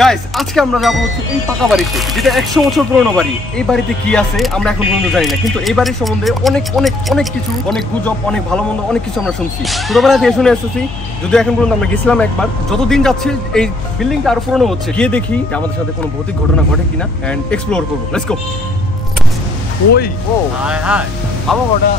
Guys আজকে আমরা যাবো হচ্ছে এই পাকা বাড়িতে, যেটা 100 বছর পুরনো বাড়ি। এই বাড়িতে কি আছে আমরা এখন পর্যন্ত জানি না, কিন্তু এই বাড়ির সম্বন্ধে অনেক অনেক অনেক কিছু, অনেক গুজব, অনেক ভালো মন্দ অনেক কিছু আমরা শুনছি, ছোটবেলা থেকে শুনে এসেছি। যদিও এখন পর্যন্ত আমরা গেছিলাম একবার, যতদিন যাচ্ছে এই বিল্ডিংটা আরো পুরনো হচ্ছে। গিয়ে দেখি যে আমাদের সাথে কোনো ভৌতিক ঘটনা ঘটে কিনা, এন্ড এক্সপ্লোর করবো। Let's go. ওই ও হাই হাই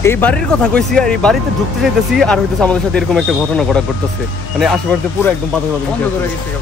এই বাড়ির কথা কইছি, আর এই বাড়িতে ঢুকতে চাইতেছি, আর হইতেছে আমাদের সাথে এরকম একটা ঘটনা ঘটতেছে। মানে আশেপাশে পুরো একদম পাথর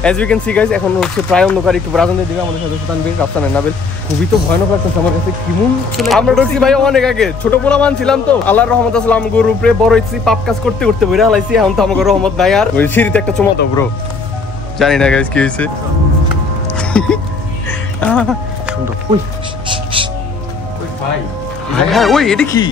as you can see guys. এখন হচ্ছে প্রায় অন্ধকার, একটু রাজনের দিকে আমাদের সাথে তানভীর, রাফসান, নাবিল। খুবই তো ভয়ানক লাগতেছে আমার কাছে। কেমন আমরা ঢুকছি ভাই অনেক আগে, ছোট পোলামান ছিলাম তো, আল্লাহর রহমত আসলে আমগোর উপরে বড় হইছি, পাপ কাজ করতে করতে বইরা হালাইছি। এখন তো আমগোর রহমত নাই। আর ওই সিঁড়িতে একটা চুমা দাও ব্রো, জানি না গাইস কি হয়েছে। সুন্দর ওই ভাই হ্যাঁ হ্যাঁ ওই এটা কি?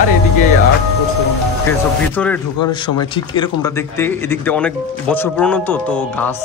আরে এদিকে আর্ট করছে ভিতরে ঢুকানোর সময় ঠিক এরকমটা দেখতে। এদিক দিয়ে অনেক বছর পুরনো তো, তো গাছ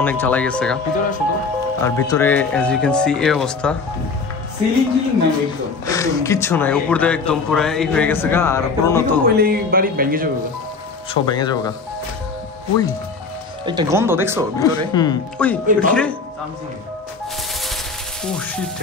অনেক জ্বালাই গেছে গা ভিতরে শুধু। আর ভিতরে এজ ইউ ক্যান সি এই অবস্থা, কিচ্ছু নাই, উপর দিয়ে একদম পুরো এই হয়ে গেছে গা। আর পুরনো তো বাড়ি ভেঙে যাবে, সব ভেঙে যাবে গা। ওই একটা গন্ধ দেখছো ভিতরে? ওই ঘিরে ও শিট।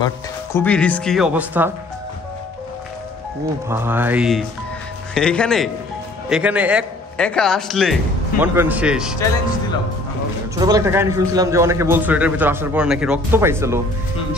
বাট খুবই রিস্কি অবস্থা। ও ভাই এখানে এখানে একা আসলে মন করেন শেষ। চ্যালেঞ্জ দিলাম। ছোটবেলা একটা কাহিনী শুনছিলাম যে অনেকে বলছিল এটার ভিতর আসার পর নাকি রক্ত পাইছিল,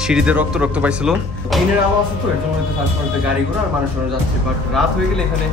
সিঁড়িতে রক্ত পাইছিল। দিনের আওয়াজ তো এর জন্য হয়তো গাড়ি ঘোড়া আর মানুষ যাচ্ছে, বাট রাত হয়ে গেলে এখানে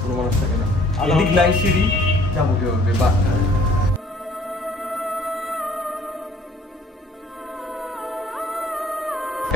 কোনো মানুষ থাকে না। এদিক নাই সিঁড়ি, যাবো কিভাবে? বা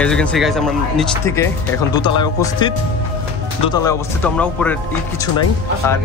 As you can see guys, আমরা নিচ থেকে এখন দোতলায় অবস্থিত। আমরা উপরের কিছু নাই। আর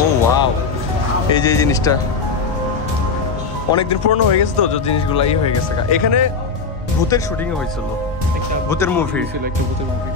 ও ওয়াও, এই যে এই জিনিসটা অনেকদিন পুরনো হয়ে গেছে তো, যে জিনিসগুলো হয়ে গেছে। এখানে ভূতের শুটিং হয়েছিল, ভূতের মুভি ছিল, একটা ভূতের মুভি।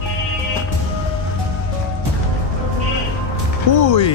ওই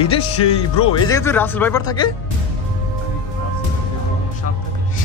এইটা সেই ব্রো, এই জায়গায় তুই রাসেল ভাইপার থাকে,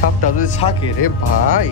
সাপটা যদি থাকে রে ভাই।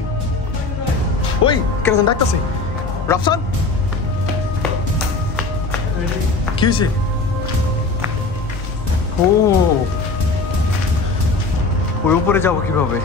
ওই কেন ডাকতেছে? রাফসান কি হয়েছে? ও ওই উপরে যাবো কিভাবে?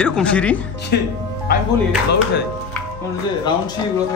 এরকম সিঁড়ি আমি বলি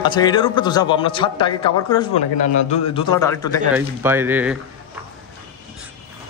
আচ্ছা, এটার উপরে তো যাবো আমরা। ছাদটা আগে কভার করে আসবো নাকি? না না, দোতলাটা আরেকটু দেখা। বাইরে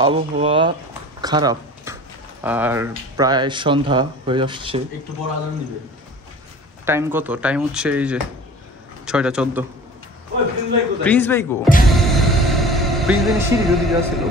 আবহাওয়া খারাপ আর প্রায় সন্ধ্যা হয়ে আসছে। একটু পর আজান দিবে। টাইম কত? টাইম হচ্ছে এই যে 6:14। প্রিন্স ভাই গো, প্রিন্স ভাই সিঁড়ি যদি আসছিল।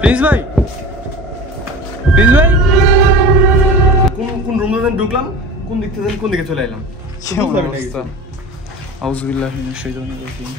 প্রিন্স ভাই কোন রুম থেকে ঢুকলাম, কোন দিক থেকে কোন দিকে চলে এলাম? আউযুবিল্লাহি মিনাশ শাইতানির রাজিম।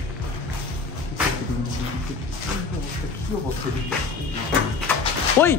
ওই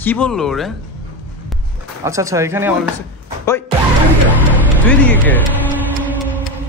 কি বললো রে? আচ্ছা আচ্ছা, এখানে আমার কাছে। ওই তুই দিকে কে?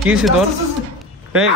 কি হয়েছে তোর? এই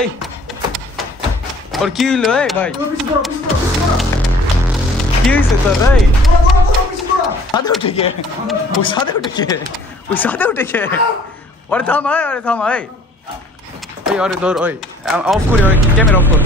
এই ওর কি হইলো? এই ভাই কি হয়েছে তোর? এই সাদে উঠে কে? ওই সাদে উঠে কে? ওরে থাম, ওরে থাম। এই ওরে ধর, ওই অফ করি, ওই ক্যামেরা অফ কর।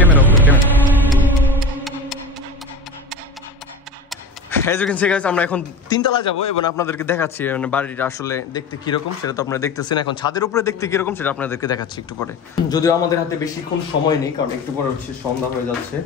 As you can see guys, আমরা এখন 3 তলা যাবো এবং আপনাদেরকে দেখাচ্ছি মানে বাড়িটা আসলে দেখতে কিরকম, সেটা তো আপনারা দেখতেছেন। এখন ছাদের উপরে দেখতে কিরকম সেটা আপনাদেরকে দেখাচ্ছি একটু পরে। যদিও আমাদের হাতে বেশিক্ষণ সময় নেই, কারণ একটু পরে হচ্ছে সন্ধ্যা হয়ে যাচ্ছে।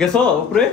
গেছো উপরে?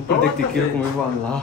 উপরে দেখতে কিরকম হইব আল্লাহ।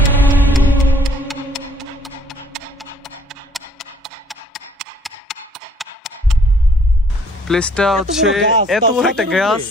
প্লেসটা হচ্ছে এত বড় একটা গাছ,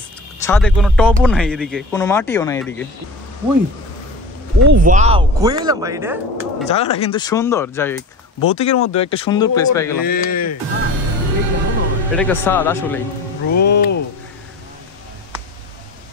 ছাদে কোনো টবও নাই, এদিকে কোনো মাটিও নাই এদিকে। ওই ও ওয়াও, কই এলাম ভাই রে? জায়গাটা কিন্তু সুন্দর। যাই হোক, ভৌতিকের মধ্যে একটা সুন্দর প্লেস পাই গেলাম। এটা একটা ছাদ আসলেই ব্রো,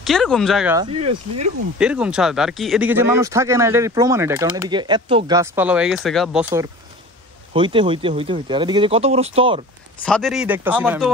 কিরকম জায়গা, এরকম ছাদ। আর কি এদিকে যে মানুষ থাকে না এটার প্রমাণ এটা, কারণ এদিকে এত গাছপালা হয়ে গেছে গা বছর হইতে। আর এদিকে যে কত বড় স্তর ছাদেরই দেখতেছি। আমার তো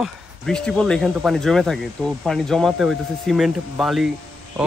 বৃষ্টি পড়লে এখানে তো পানি জমে থাকে, তো পানি জমাতে হইতেছে সিমেন্ট বালি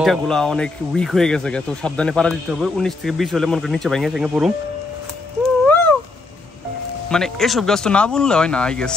ইটাগুলা অনেক উইক হয়ে গেছে, তো সাবধানে পাড়া দিতে হবে। 19 থেকে 20 হলে মনে করে নিচে ভেঙে পড়ুম। মানে এসব গাছ তো না বললে হয় না আই গেস।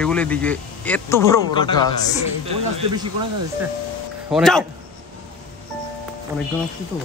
এগুলো দিকে এত বড় বড় গাছ। অনেকজন আসছে তো।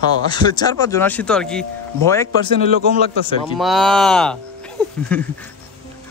হ্যাঁ আসলে 4-5 জন আসি তো আর কি, ভয় 1% হইলো কম লাগতেছে আর কি। মামা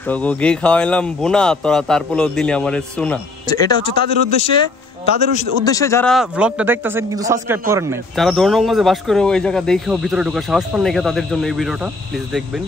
তো গে খাওয়াইলাম বোনা, তোরা তারপরেও দিলি আমারে সোনা। এটা হচ্ছে তাদের উদ্দেশ্যে যারা ব্লগটা দেখতেছেন কিন্তু সাবস্ক্রাইব করেন নাই। যারা দর্ণগঞ্জে বাস করে ওই জায়গা দেখেও ভিতরে ঢোকার সাহস পান না, তাদের জন্য এই ভিডিওটা প্লিজ দেখবেন।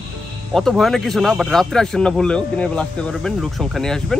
অত ভয়ানক কিছু না, বাট রাত্রে আসছেন না বললেও দিনের বেলা আসতে পারবেন, লোক সংখ্যা নিয়ে আসবেন।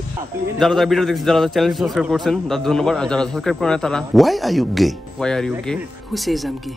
যারা ভিডিও দেখছেন, যারা চ্যানেল সাবস্ক্রাইব করছেন তাদের ধন্যবাদ, আর যারা সাবস্ক্রাইব করেন তারা Why are you gay? why are you gay? Who says I'm gay?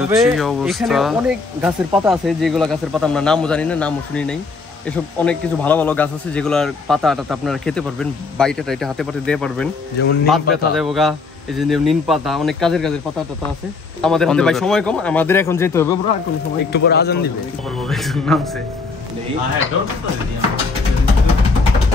তবে এখানে অনেক গাছের পাতা আছে, যেগুলো গাছের পাতা আমরা নামও জানি না, নামও শুনি নাই। এসব অনেক কিছু ভালো ভালো গাছ আছে যেগুলোর পাতা আটাতে আপনারা খেতে পারবেন, বাইটা টাইটা হাতে পাতে দিয়ে পারবেন, যেমন বাত ব্যথা দেবো গা, এই যে নিম পাতা, অনেক কাজের পাতা টাতা আছে। আমাদের হাতে ভাই সময় কম, আমাদের এখন যেতে হবে, আর কোনো সময় একটু পরে আজান দিবে। নামছে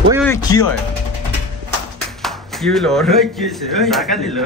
ওই ওই কি হয়, কি হইলো ওর? টাকা দিল।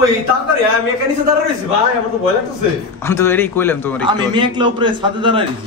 ওই তাড়াতাড়ি আমি একা নিচে দাঁড়া রয়েছি ভাই, আমার তো ভয় লাগতেছে। আমি তো এটাই কইলাম তোমার। আমি মেঘলা উপরে ছাদে দাঁড়াইছি।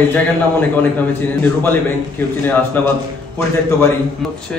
এই জায়গার নাম অনেক নামে চিনে, রূপালী ব্যাংক, কেউ চিনে হাসনাবাদ পরিত্যক্ত বাড়ি। হচ্ছে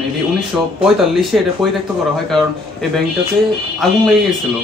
মেবি 1945-এ এটা পরিত্যক্ত করা হয়, কারণ এই ব্যাংকটাতে আগুন লেগে গেছিল,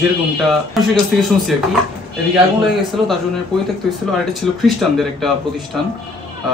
যেরকমটা মানুষের কাছ থেকে শুনছি আর কি। এদিকে আগুন লেগে গেছিল, তার জন্য পরিত্যক্ত হয়েছিল। আর এটা ছিল খ্রিস্টানদের একটা প্রতিষ্ঠান,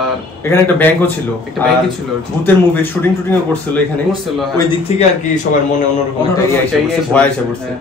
আর এখানে একটা ব্যাংকও ছিল, একটা ব্যাংকই ছিল আর কি। ভূতের মুভির শুটিং ও করছিল এখানে, হ্যাঁ। ওই দিক থেকে আর কি সবার মনে অন্যরকম একটা ইয়ে এসে পড়ছে, একটা ভয় এসে পড়ছে। হ্যাঁ।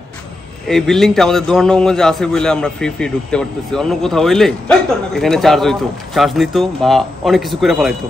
এই বিল্ডিংটা আমাদের দোহারনগঞ্জে আছে বলে আমরা ফ্রি ঢুকতে পারতেছি, অন্য কোথাও হইলে এখানে চার্জ হইতো, চার্জ নিত বা অনেক কিছু করে ফেলাইতো।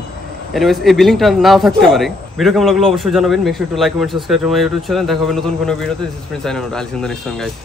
এনিওয়েজ এই বিল্ডিংটা নাও থাকতে পারে। ভিডিও কেমন লাগলো অবশ্যই জানাবেন, make sure to like comment subscribe to my YouTube channel. দেখা হবে নতুন কোনো ভিডিওতে। This is Prince sign out, I'll see in the next one guys.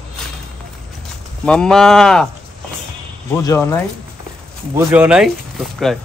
মাম্মা বুঝো নাই সাবস্ক্রাইব।